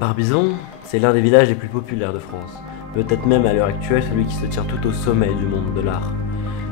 Barbizon, c'est l'un des villages les plus populaires de France. Peut-être même à l'heure actuelle celui qui se tient tout au sommet du monde de l'art.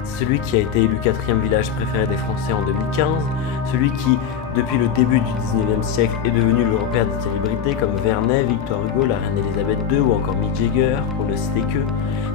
C'est celui qui a été élu 4e village préféré des Français en 2015, celui qui, depuis le début du 19e siècle, est devenu le repère de célébrités comme Vernet, Victor Hugo, la reine Elisabeth II ou encore Mick Jagger, pour ne citer que.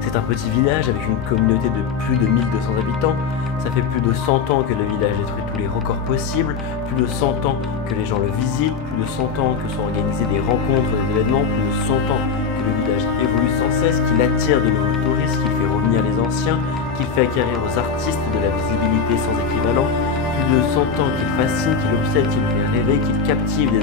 C'est un petit village avec une communauté de plus de 1200 habitants. Ça fait plus de 100 ans que le village détruit tous les records possibles, plus de 100 ans que les gens le visitent, plus de 100 ans que sont organisées des rencontres, des événements, plus de 100 ans que le village évolue sans cesse, qu'il attire de nouveaux touristes, qu'il fait revenir les anciens, qu'il fait acquérir aux artistes de la visibilité sans équivalent, plus de 100 ans qu'il fascine, qu'il obsède, qu'il fait rêver, qu'il captive des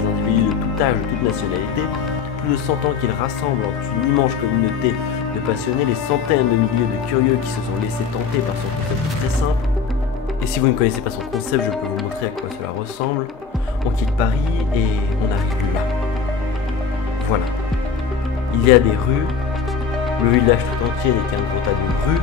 individus de tout âge, de toute nationalité, plus de 100 ans qu'il rassemble en une immense communauté de passionnés, les centaines de milliers de curieux qui se sont laissés tenter par son concept très simple. Et si vous ne connaissez pas son concept, je peux vous montrer à quoi cela ressemble. On quitte Paris et on arrive là. Voilà. Il y a des rues, le village tout entier n'est qu'un gros tas de rues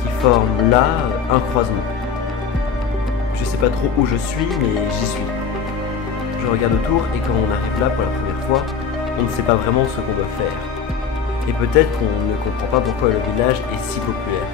qui forment là un croisement. Je sais pas trop où je suis, mais j'y suis. Je regarde autour et quand on arrive là pour la première fois, on ne sait pas vraiment ce qu'on doit faire. Et peut-être qu'on ne comprend pas pourquoi le village est si populaire.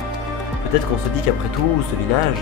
Peut-être qu'on se dit qu'après tout, ce village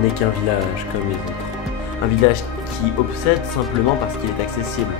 n'est qu'un village comme les autres. Un village qui obsède simplement parce qu'il est accessible.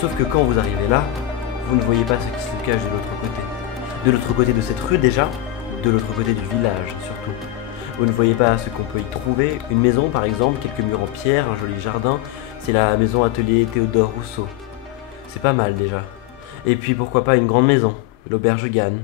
Sauf que quand vous arrivez là, vous ne voyez pas ce qui se cache de l'autre côté. De l'autre côté de cette rue déjà, de l'autre côté du village surtout. Vous ne voyez pas ce qu'on peut y trouver. Une maison par exemple, quelques murs en pierre, un joli jardin. C'est la maison atelier Théodore Rousseau. C'est pas mal déjà. Et puis pourquoi pas une grande maison, l'auberge Gann.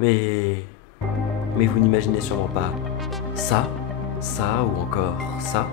Mais vous n'imaginez sûrement pas ça ou encore ça.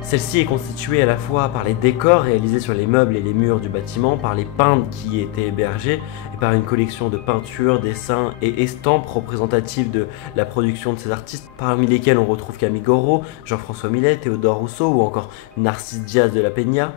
Celle-ci est constituée à la fois par les décors réalisés sur les meubles et les murs du bâtiment, par les peintres qui y étaient hébergés, et par une collection de peintures, dessins et estampes représentatives de la production de ces artistes, parmi lesquels on retrouve Camille Corot, Jean-François Millet, Théodore Rousseau ou encore Narcisse Diaz de la Peña.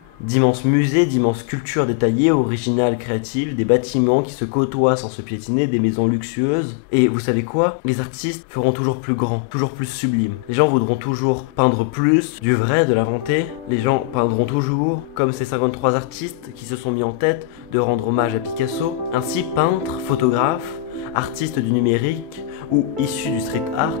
D'immenses musées, d'immenses sculptures détaillées, originales, créatives, des bâtiments qui se côtoient sans se piétiner, des maisons luxueuses. Et vous savez quoi? Les artistes feront toujours plus grand, toujours plus sublime. Les gens voudront toujours peindre plus, du vrai, de l'inventé. Les gens peindront toujours, comme ces 53 artistes qui se sont mis en tête de rendre hommage à Picasso. Ainsi, peintres, photographes, artistes du numérique ou issus du street art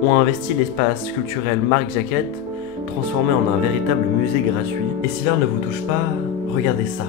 ont investi l'espace culturel Marc Jacquette, transformé en un véritable musée gratuit. Et si l'art ne vous touche pas, regardez ça.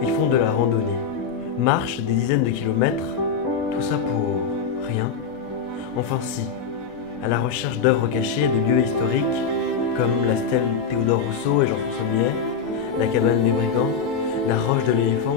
Ils font de la randonnée, marchent des dizaines de kilomètres, tout ça pour rien. Enfin si, à la recherche d'œuvres cachées, de lieux historiques, comme la stèle Théodore Rousseau et Jean-François Millet, la cabane des brigands, la roche de l'éléphant,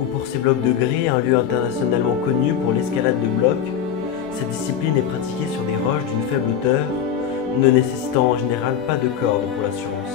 ou pour ces blocs de gris, un lieu internationalement connu pour l'escalade de blocs. Cette discipline est pratiquée sur des roches d'une faible hauteur, ne nécessitant en général pas de corde pour l'assurance.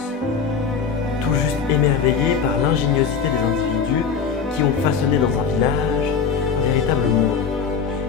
Tout juste émerveillé par l'ingéniosité des individus qui ont façonné dans un village un véritable monde.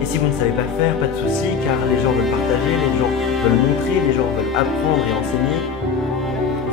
Et si vous ne savez pas faire, pas de souci, car les gens veulent partager, les gens veulent montrer, les gens veulent apprendre et enseigner.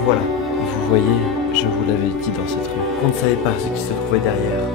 Voilà. Vous voyez, je vous l'avais dit dans cette rue. On ne savait pas ce qui se trouvait derrière.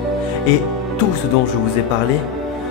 Et tout ce dont je vous ai parlé,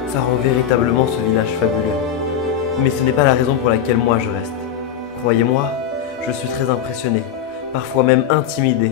ça rend véritablement ce village fabuleux. Mais ce n'est pas la raison pour laquelle moi je reste. Croyez-moi, je suis très impressionné, parfois même intimidé,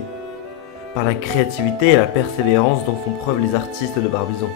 par la créativité et la persévérance dont font preuve les artistes de Barbizon.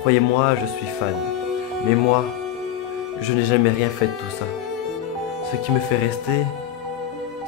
Croyez-moi, je suis fan. Mais moi, je n'ai jamais rien fait de tout ça. Ce qui me fait rester,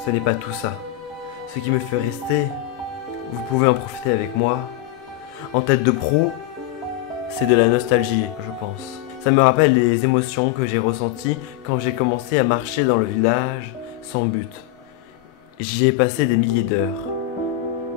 ce n'est pas tout ça. Ce qui me fait rester, vous pouvez en profiter avec moi. En tête de proue, c'est de la nostalgie, je pense. Ça me rappelle les émotions que j'ai ressenties quand j'ai commencé à marcher dans le village sans but. J'y ai passé des milliers d'heures.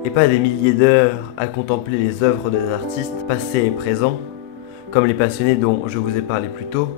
Et pas des milliers d'heures à contempler les œuvres des artistes passés et présents, comme les passionnés dont je vous ai parlé plus tôt,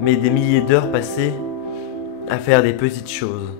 mais des milliers d'heures passées à faire des petites choses.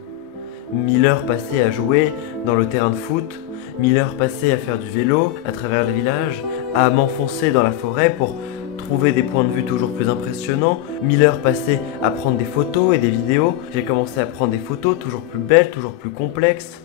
1000 heures passées à jouer dans le terrain de foot, 1000 heures passées à faire du vélo à travers le village, à m'enfoncer dans la forêt pour trouver des points de vue toujours plus impressionnants, 1000 heures passées à prendre des photos et des vidéos. J'ai commencé à prendre des photos toujours plus belles, toujours plus complexes.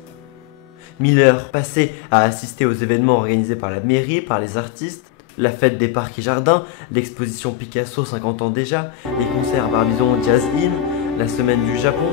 1000 heures passées à assister aux événements organisés par la mairie, par les artistes, la fête des parcs et jardins, l'exposition Picasso 50 ans déjà, les concerts Barbizon Jazz In, la semaine du Japon,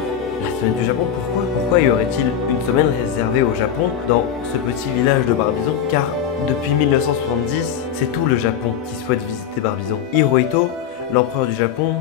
La semaine du Japon, pourquoi y aurait-il une semaine réservée au Japon dans ce petit village de Barbizon? Car depuis 1970, c'est tout le Japon qui souhaite visiter Barbizon. Hirohito, l'empereur du Japon,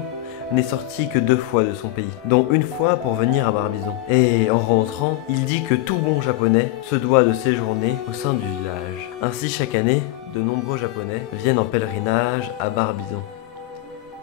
n'est sorti que 2 fois de son pays, dont une fois pour venir à Barbizon. Et en rentrant, il dit que tout bon japonais se doit de séjourner au sein du village. Ainsi, chaque année, de nombreux japonais viennent en pèlerinage à Barbizon.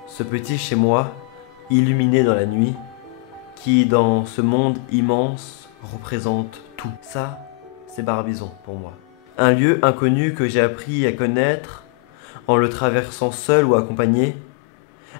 Ce petit chez moi, illuminé dans la nuit, qui dans ce monde immense représente tout. Ça, c'est Barbizon pour moi. Un lieu inconnu que j'ai appris à connaître en le traversant seul ou accompagné,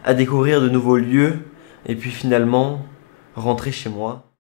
à découvrir de nouveaux lieux et puis finalement rentrer chez moi.